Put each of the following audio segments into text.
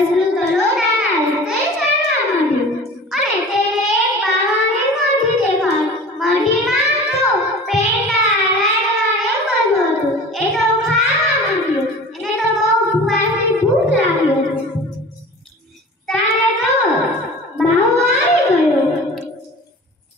સસલું તો લોટાના રસ્તે ચાલવા માંડ્યું અને તેને એક બહારની મઢી દેખાઈ. મઢીમાં તો પેંડા લાડવા એવું બધું હતું. એ તો ખાવા માંડ્યું. એને તો બહુ ભૂખાથી ભૂખ લાગી હતી. તારે તો બાહુ આવી ગયો.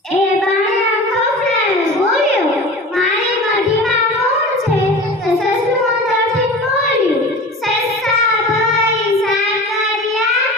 એ બાણા ખોખરાને બોલ્યો, મારી મઢીમાં કોણ છે? તો સસલું અંદરથી બોલ્યું, સસા ભાઈ સાકરિયા,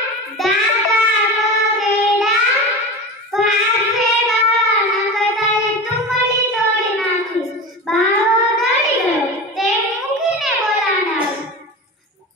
દાદા બગેડા, ભાગે બાવા નકર તારી તુંબડી તોડી નાખીશ. બાવો ડરી ગયો. તે મૂકીને બોલાવનાર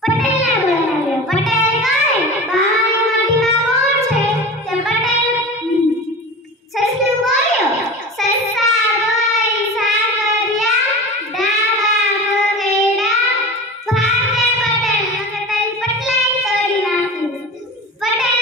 પટેલને બોલાવ્યો. પટેલ કહે, બાવાની મઢીમાં કોણ છે? તે પટેલ સસલું બોલ્યો, સસા ભાઈ સાકરિયા, દાદા બગેડા, ભાગે પટેલ નકર તારી પટલાઈ તોડી નાખીશ. પટેલ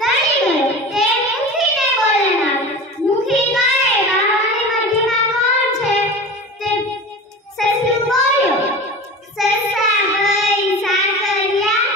ડરી ગયો. તે મૂકીને બોલાવનાર મૂકી કહે, બાવાની મઢીમાં કોણ છે? તે સસલું બોલ્યો, સસા ભાઈ સાકરિયા,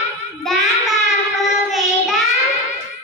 દાદા બગેડા,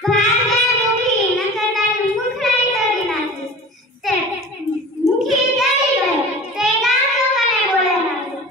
ભાગે મૂકી નકર તારી મુખડાઈ તોડી નાખીશ. તે મૂકી ડરી ગયો. તે ગામ લોકોને બોલાવ્યા.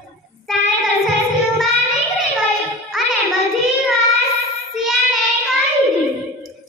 તારે તો સસલું બહાર નીકળી ગયું અને બધી વાત શિયાળે કહી દીધી.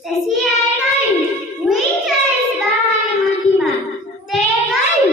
તે શિયાળે કહ્યું, હું જઈશ બાવાની મઢીમાં. તે કહ્યું.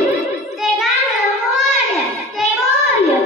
તે ગામ લોકો બોલ્યા. તે બોલ્યો,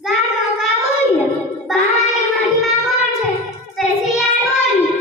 ગામ લોકો બોલ્યા, બાવાની મઢીમાં કોણ છે? તે શિયાળ બોલ્યું,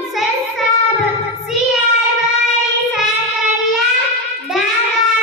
શિયાળ ભાઈ સાકરિયા, દાદા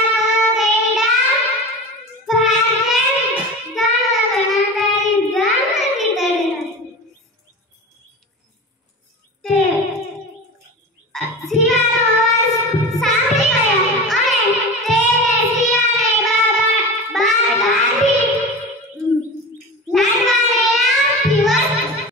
બગેડા, ભાગે ગામ લોકોના તારી ગામની તળી. તે શિયાળ